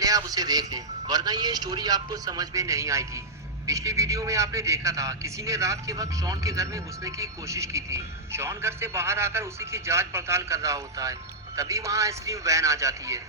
पहले आप उसे देख लें, वरना ये स्टोरी आपको समझ में नहीं आएगी। पिछली वीडियो में आपने देखा था किसी ने रात के वक्त शॉन के घर में घुसने की कोशिश की थी। शॉन घर से बाहर आकर उसी की जांच पड़ताल कर रहा होता है। तभी वहाँ आइसक्रीम वैन आ जाती है।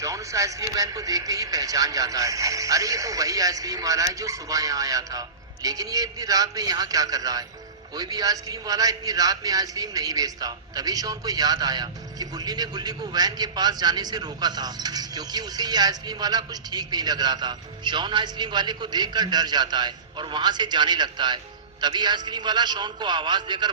शॉन उस आइसक्रीम वैन को देखते ही पहचान जाता है। अरे ये तो वही आइसक्रीम वाला है जो सुबह यहाँ आया था। लेकिन ये इतनी रात में यहाँ क्या कर रहा है? कोई भी आइसक्रीम वाला इतनी रात में आइसक्रीम नहीं बेचता। तभी शॉन को याद आया कि बुल्ली ने गुल्ली को वैन के पास जाने से रोका था, क्योंकि उसे ये आइसक्रीम वाला कुछ ठीक नहीं लग रहा था। शॉन आइसक्रीम वाले को देखकर डर जाता है और वहां से जाने लगता है। तभी आइसक्रीम वाला शॉन को आवाज देकर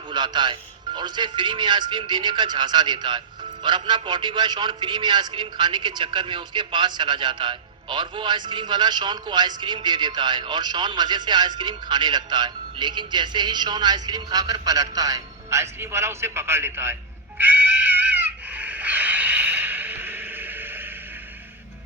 बुलाता है और उसे फ्री में आइसक्रीम देने का झांसा देता है। और अपना पॉटी बॉय शॉन फ्री में आइसक्रीम खाने के चक्कर में उसके पास चला जाता है और वो आइसक्रीम वाला शॉन को आइसक्रीम दे देता है और शॉन मजे से आइसक्रीम खाने लगता है। लेकिन जैसे ही शॉन आइसक्रीम खाकर पलटता है, आइसक्रीम वाला उसे पकड़ लेता है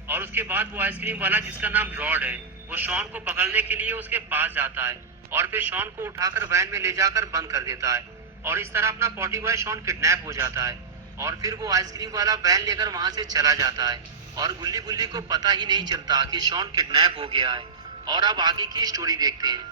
और उसके बाद वो आइसक्रीम वाला, जिसका नाम रॉड है, वो शॉन को पकड़ने के लिए उसके पास जाता है और फिर शॉन को उठाकर वैन में ले जाकर बंद कर देता है। और इस तरह अपना पॉटी बॉय शॉन किडनैप हो जाता है और फिर वो आइसक्रीम वाला वैन लेकर वहां से चला जाता है और गुल्ली बुल्ली को पता ही नहीं चलता कि शॉन किडनैप हो गया है। और अब आगे की स्टोरी देखते हैं।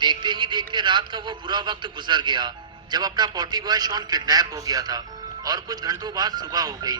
देखते ही देखते रात का वो बुरा वक्त गुजर गया जब अपना पॉटी बॉय शॉन किडनैप हो गया था। और कुछ घंटों बाद सुबह हो गई।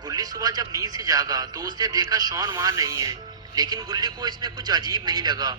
गुल्ली सुबह जब नींद से जागा तो उसने देखा शॉन वहां नहीं है। लेकिन गुल्ली को इसमें कुछ अजीब नहीं लगा।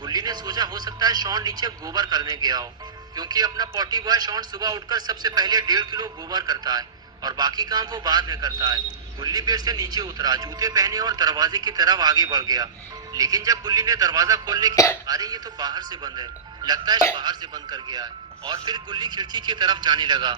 गुल्ली ने सोचा हो सकता है शॉन नीचे गोबर करने गया हो, क्योंकि अपना पॉटी बॉय शॉन सुबह उठकर सबसे पहले 1.5 किलो गोबर करता है और बाकी काम वो बाद में करता है। गुल्ली पेड़ से नीचे उतरा, जूते पहने और दरवाजे की तरफ आगे बढ़ गया। लेकिन जब गुल्ली ने दरवाजा खोलने की, अरे ये तो बाहर से बंद है, लगता है बाहर से बंद कर गया है। और फिर गुल्ली खिड़की की तरफ जाने लगा।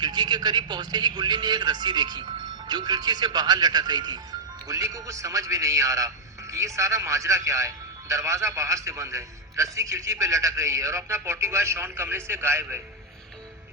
खिड़की के करीब पहुंचते ही गुल्ली ने एक रस्सी देखी जो खिड़की से बाहर लटक रही थी। गुल्ली को कुछ समझ में नहीं आ रहा कि ये सारा माजरा क्या है। दरवाजा बाहर से बंद है, रस्सी खिड़की पे लटक रही है और अपना पॉटी बॉय शॉन कमरे से गायब है।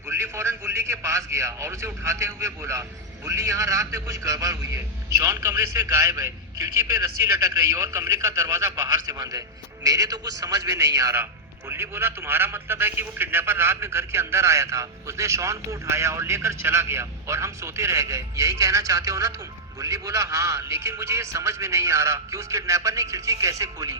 गुल्ली फौरन बुल्ली के पास गया और उसे उठाते हुए बोला, बुल्ली यहाँ रात में कुछ गड़बड़ हुई है। शॉन कमरे से गायब है, खिड़की पे रस्सी लटक रही है और कमरे का दरवाजा बाहर से बंद है। मेरे तो कुछ समझ में नहीं आ रहा। बुल्ली बोला, तुम्हारा मतलब है कि वो किडनैपर रात में घर के अंदर आया था, उसने शॉन को उठाया और लेकर चला गया और हम सोते रह गए, यही कहना चाहते हो ना तुम? बुल्ली बोला, हाँ, लेकिन मुझे ये समझ में नहीं आ रहा कि उस किडनैपर ने खिड़की कैसे खोली।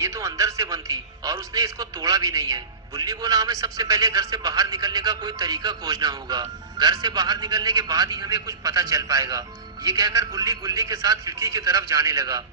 ये तो अंदर से बंद थी और उसने इसको तोड़ा भी नहीं है। बुल्ली बोला, हमें सबसे पहले घर से बाहर निकलने का कोई तरीका खोजना होगा। घर से बाहर निकलने के बाद ही हमें कुछ पता चल पाएगा। ये कहकर बुल्ली गुल्ली के साथ खिड़की की तरफ जाने लगा।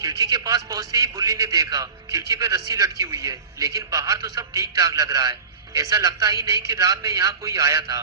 खिड़की के पास पहुंचते ही बुल्ली ने देखा खिड़की पे रस्सी लटकी हुई है, लेकिन बाहर तो सब ठीक ठाक लग रहा है। ऐसा लगता ही नहीं कि रात में यहाँ कोई आया था।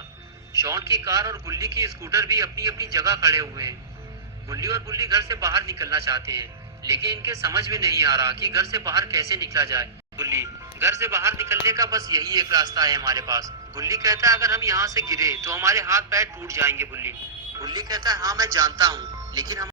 शॉन की कार और गुल्ली की स्कूटर भी अपनी अपनी जगह खड़े हुए हैं। गुल्ली और बुल्ली घर से बाहर निकलना चाहते हैं, लेकिन इनके समझ में नहीं आ रहा कि घर से बाहर कैसे निकला जाए। गुल्ली, घर से बाहर निकलने का बस यही एक रास्ता है हमारे पास। गुल्ली कहता है, अगर हम यहाँ से गिरे तो हमारे हाथ पैर टूट जाएंगे। बुल्ली कहता है, हाँ मैं जानता हूँ, लेकिन हम